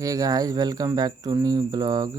Hey guys, welcome back to new blog.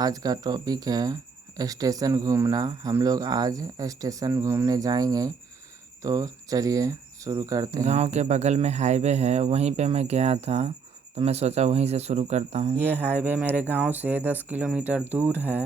आज का topic है स्टेशन घूमना। हम लोग आज स्टेशन घूमने जाएंगे, तो चलिए शुरू करते हैं। गांव के बगल में हाईवे है, वहीं पे मैं गया था, तो मैं सोचा वहीं से शुरू करता हूँ। ये हाईवे मेरे गांव से 10 किलोमीटर दूर है।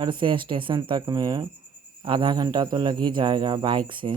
घर से स्टेशन तक में आधा घंटा तो लग ही जाएगा बाइक से।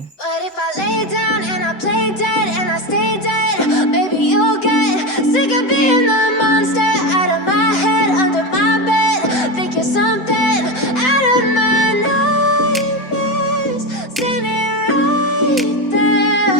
Sick of being the monster out of my head, under my bed, thinking something out of my nightmares, standing right there.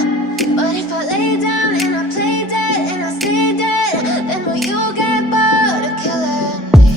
But if I lay down and I play dead and I stay dead, then will you get bored of killing me?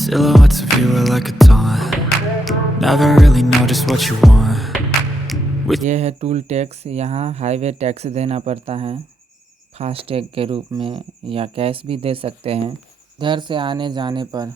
Silhouettes of you are like a taunt, never really know just what you want. ये है toll tax. यहाँ highway tax देना पड़ता है FASTag के रूप में, या कैश भी दे सकते हैं। घर से आने जाने पर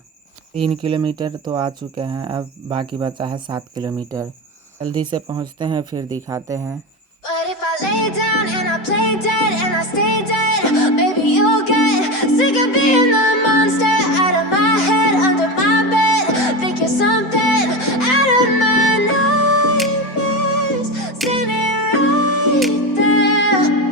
3 किलोमीटर तो आ चुके हैं, अब बाकी बचा है 7 किलोमीटर। जल्दी से पहुंचते हैं, फिर दिखाते हैं।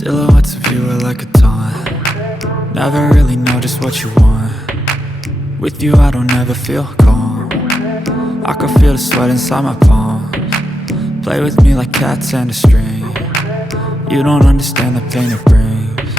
Silhouettes of you are like a taunt, never really know just what you want. With you I don't ever feel calm, I can feel the sweat inside my palms. Play with me like cats and a string, you don't understand the pain it brings.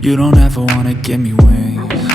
You don't ever wanna give me wings,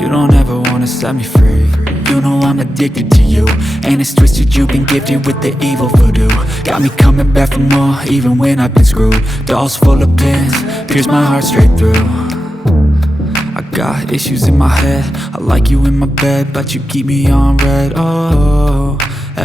you don't ever wanna set me free. You know I'm addicted to you, and it's twisted, you've been gifted with the evil voodoo. Got me coming back for more, even when I've been screwed. Dolls full of pins, pierce my heart straight through. I got issues in my head, I like you in my bed, but you keep me on red. Oh,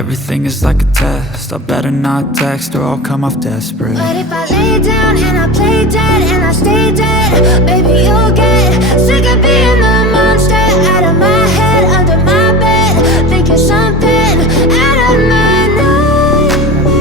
everything is like a test, I better not text or I'll come off desperate. But if I lay down and I play dead and I stay dead, baby you'll get sick of being the monster out of my head, under my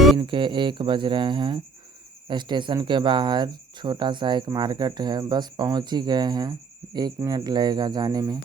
दिन के 1 बज रहे हैं। Station के बाहर छोटा सा एक मार्केट है, बस पहुंच ही गए हैं, 1 मिनट लगेगा जाने में।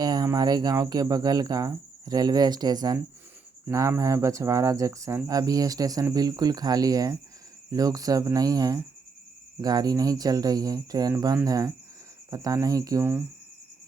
यह हमारे गांव के बगल का रेलवे स्टेशन, नाम है बछवाड़ा जंक्शन। अभी स्टेशन बिल्कुल खाली है, लोग सब नहीं हैं, गाड़ी नहीं चल रही है, ट्रेन बंद है। पता नहीं क्यों,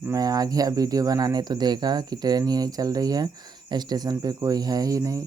मैं आ गया वीडियो बनाने तो देखा कि ट्रेन ही नहीं चल रही है, स्टेशन पे कोई है ही नहीं।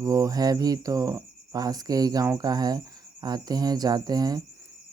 वो है भी तो पास के ही गांव का है, आते हैं जाते हैं,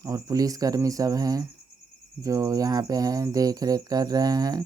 और पुलिसकर्मी सब हैं जो यहाँ पे हैं, देख रेख कर रहे हैं,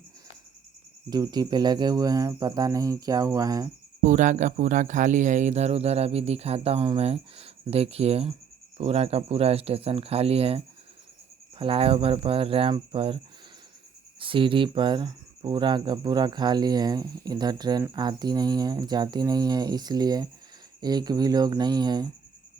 ड्यूटी पे लगे हुए हैं। पता नहीं क्या हुआ है, पूरा का पूरा खाली है। इधर उधर अभी दिखाता हूँ मैं, देखिए पूरा का पूरा स्टेशन खाली है। फ्लाईओवर पर, रैंप पर, सीढ़ी पर पूरा का पूरा खाली है। इधर ट्रेन आती नहीं है, जाती नहीं है, इसलिए एक भी लोग नहीं है,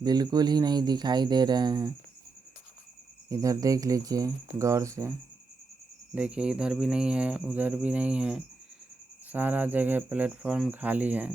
बिल्कुल ही नहीं दिखाई दे रहे हैं। इधर देख लीजिए गौर से, देखिए इधर भी नहीं है, उधर भी नहीं है, सारा जगह प्लेटफॉर्म खाली है।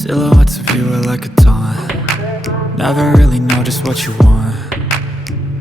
Silhouettes of you are like a taunt, never really know just what you want.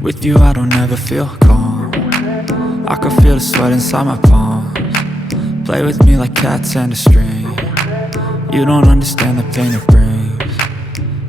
With you I don't ever feel calm, I can feel the sweat inside my palms. Play with me like cats and a string, you don't understand the pain it brings.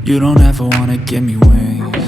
You don't ever wanna give me wings,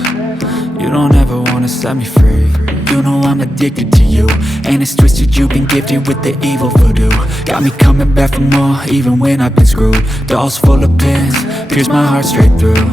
you don't ever wanna set me free. You know I'm addicted to you, and it's twisted, you've been gifted with the evil voodoo. Got me coming back for more, even when I've been screwed. Dolls full of pins, pierce my heart straight through.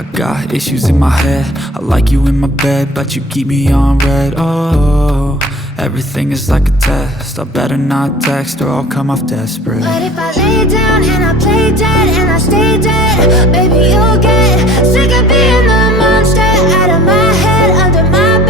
I got issues in my head, I like you in my bed, but you keep me on red. Oh, everything is like a test, I better not text or I'll come off desperate. But if I lay down and I play dead and I stay dead, baby you'll get sick of being the monster out of my head, under my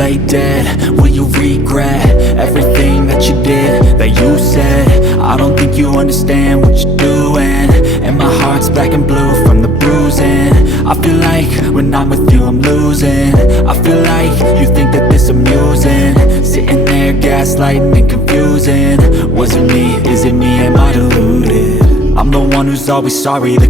lay dead? Will you regret everything that you did, that you said? I don't think you understand what you're doing, and my heart's black and blue from the bruising. I feel like when I'm with you I'm losing. I feel like you think that this amusing, sitting there gaslighting and confusing. Was it me? Is it me? Am I deluded? I'm the one who's always sorry, the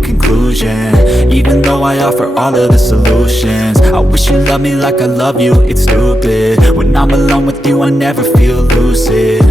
conclusion, even though I offer all of the solutions. I wish you loved me like I love you, it's stupid. When I'm alone with you I never feel lucid.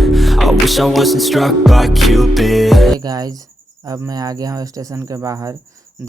I wish I wasn't struck by Cupid. Hey guys, अब मैं आ गया हूँ station के बाहर।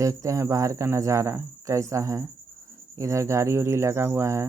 देखते हैं बाहर का नज़ारा कैसा है। इधर गाड़ी उड़ी लगा हुआ है,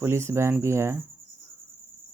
पुलिस वैन भी है।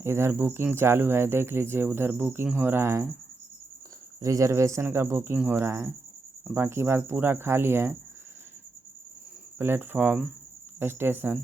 इधर बुकिंग चालू है, देख लीजिए। उधर बुकिंग हो रहा है, रिजर्वेशन का बुकिंग हो रहा है। बाकी बात पूरा खाली है। प्लेटफॉर्म, स्टेशन,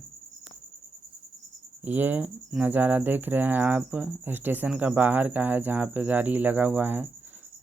ये नज़ारा देख रहे हैं आप स्टेशन का बाहर का है, जहाँ पे गाड़ी लगा हुआ है।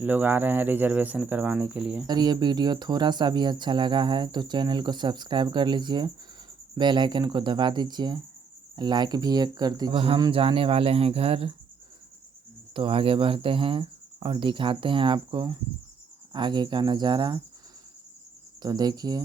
लोग आ रहे हैं रिजर्वेशन करवाने के लिए। अगर ये वीडियो थोड़ा सा भी अच्छा लगा है तो चैनल को सब्सक्राइब कर लीजिए, बेल आइकन को दबा दीजिए, लाइक भी एक कर दीजिए। अब हम जाने वाले हैं घर, तो आगे बढ़ते हैं और दिखाते हैं आपको आगे का नज़ारा। तो देखिए,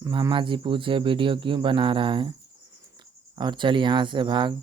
मामा जी पूछे वीडियो क्यों बना रहा है, और चल यहाँ से भाग।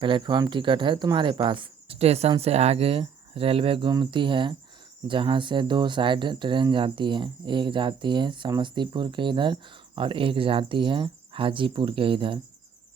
प्लेटफॉर्म टिकट है तुम्हारे पास? स्टेशन से आगे रेलवे घूमती है, जहाँ से दो साइड ट्रेन जाती है। एक जाती है समस्तीपुर के इधर और एक जाती है हाजीपुर के इधर।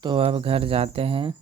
तो अब घर जाते हैं,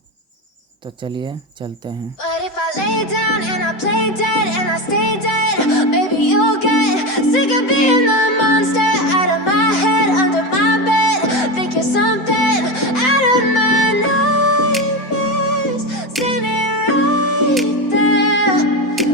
तो चलिए चलते हैं। But if I lay down and I play dead and I stay dead, maybe you'll get sick of being the monster out of my head, under my bed. Think you're something out of my nightmares, standing right there.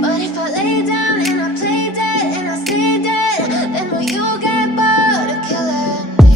But if I lay down and I play dead and I stay dead, then will you get bored of killing me?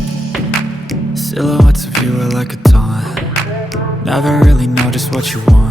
Silhouettes of you are like a taunt, never really know just what you want.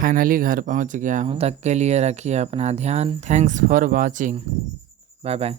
Finally घर पहुंच गया हूं। तक के लिए रखिए अपना ध्यान। Thanks for watching, bye bye.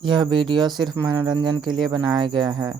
यह वीडियो सिर्फ मनोरंजन के लिए बनाया गया है।